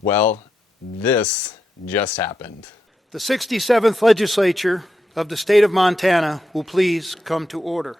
Well, this just happened. The 67th Legislature of the state of Montana will please come to order.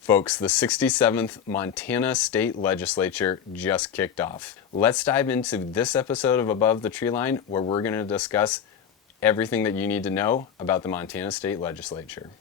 Folks, the 67th Montana State Legislature just kicked off. Let's dive into this episode of Above the Tree Line, where we're going to discuss everything that you need to know about the Montana State Legislature.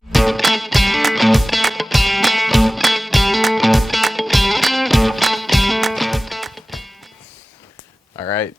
All right,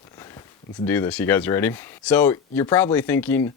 let's do this. You guys ready? So you're probably thinking,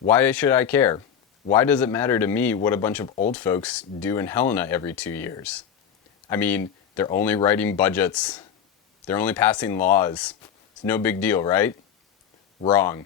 why should I care? Why does it matter to me what a bunch of old folks do in Helena every 2 years? I mean, they're only writing budgets. They're only passing laws. It's no big deal, right? Wrong.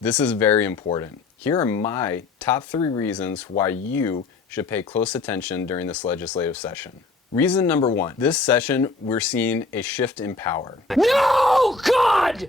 This is very important. Here are my top 3 reasons why you should pay close attention during this legislative session. Reason number 1, this session we're seeing a shift in power. No, God!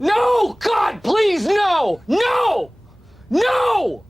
No, God, please, no! No! No!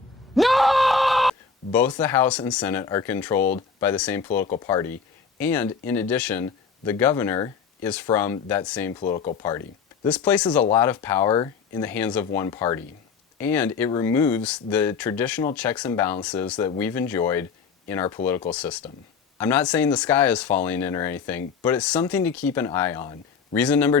No! Both the House and Senate are controlled by the same political party, and in addition, the governor is from that same political party. This places a lot of power in the hands of one party, and it removes the traditional checks and balances that we've enjoyed in our political system. I'm not saying the sky is falling in or anything, but it's something to keep an eye on. Reason number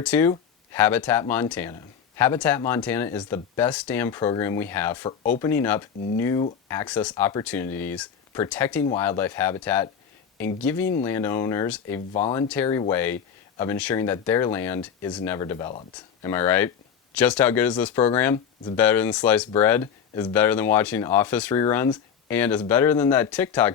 2, Habitat Montana. Habitat Montana is the best damn program we have for opening up new access opportunities, protecting wildlife habitat, and giving landowners a voluntary way of ensuring that their land is never developed. Am I right? Just how good is this program? It's better than sliced bread, it's better than watching Office reruns, and it's better than that TikTok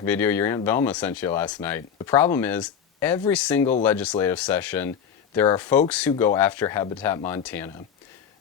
video your Aunt Velma sent you last night. The problem is, every single legislative session, there are folks who go after Habitat Montana.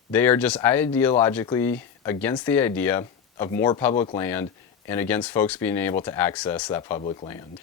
They are just ideologically against the idea of more public land and against folks being able to access that public land.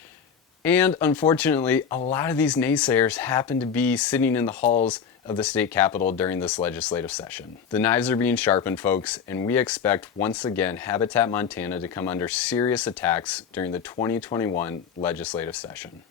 And unfortunately, a lot of these naysayers happen to be sitting in the halls of the state capitol during this legislative session. The knives are being sharpened, folks, and we expect once again Habitat Montana to come under serious attacks during the 2021 legislative session.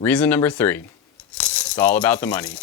Reason number 3, it's all about the money.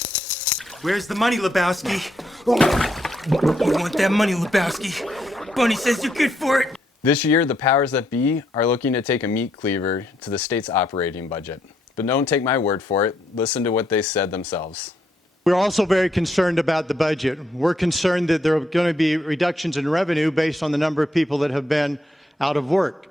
Where's the money, Lebowski? You want that money, Lebowski? Bunny says you're good for it. This year, the powers that be are looking to take a meat cleaver to the state's operating budget. But don't take my word for it. Listen to what they said themselves. We're also very concerned about the budget. We're concerned that there are going to be reductions in revenue based on the number of people that have been out of work.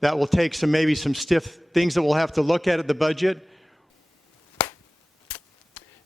That will take maybe some stiff things that we'll have to look at the budget.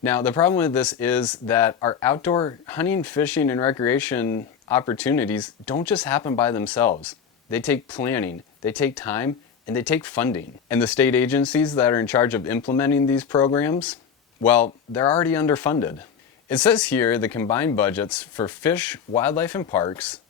Now, the problem with this is that our outdoor hunting, fishing, and recreation opportunities don't just happen by themselves. They take planning, they take time, and they take funding. And the state agencies that are in charge of implementing these programs, well, they're already underfunded. It says here the combined budgets for Fish, Wildlife, and Parks,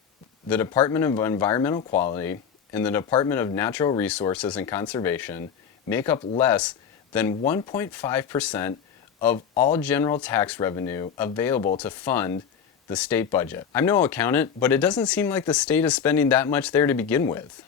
the Department of Environmental Quality, and the Department of Natural Resources and Conservation make up less than 1.5% of all general tax revenue available to fund the state budget. I'm no accountant, but it doesn't seem like the state is spending that much there to begin with.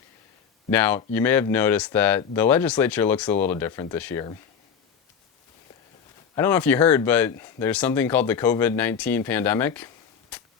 Now, you may have noticed that the legislature looks a little different this year. I don't know if you heard, but there's something called the COVID-19 pandemic.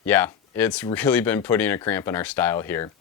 Yeah, it's really been putting a cramp in our style here.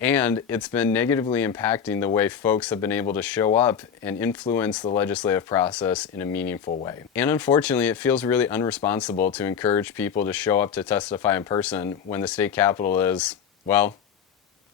And it's been negatively impacting the way folks have been able to show up and influence the legislative process in a meaningful way. And unfortunately, it feels really unresponsible to encourage people to show up to testify in person when the state capitol is, well,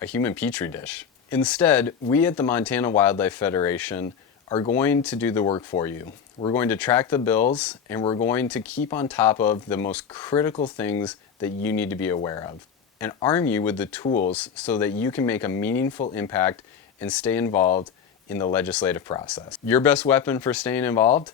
a human petri dish. Instead, we at the Montana Wildlife Federation are going to do the work for you. We're going to track the bills, and we're going to keep on top of the most critical things that you need to be aware of, and arm you with the tools so that you can make a meaningful impact and stay involved in the legislative process. Your best weapon for staying involved?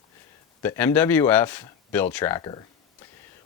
The MWF Bill Tracker.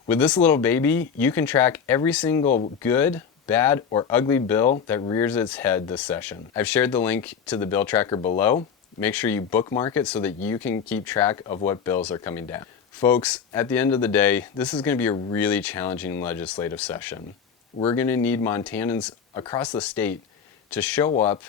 With this little baby, you can track every single good, bad, or ugly bill that rears its head this session. I've shared the link to the Bill Tracker below. Make sure you bookmark it so that you can keep track of what bills are coming down. Folks, at the end of the day, this is going to be a really challenging legislative session. We're going to need Montanans across the state to show up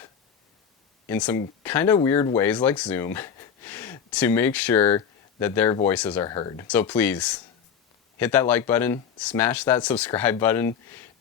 in some kind of weird ways like Zoom to make sure that their voices are heard. So please, hit that like button, smash that subscribe button.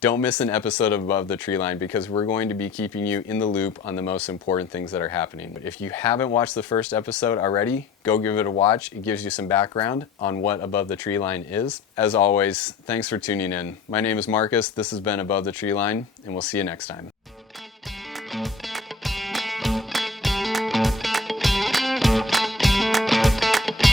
Don't miss an episode of Above the Tree Line because we're going to be keeping you in the loop on the most important things that are happening. If you haven't watched the first episode already, go give it a watch. It gives you some background on what Above the Tree Line is. As always, thanks for tuning in. My name is Marcus. This has been Above the Tree Line, and we'll see you next time.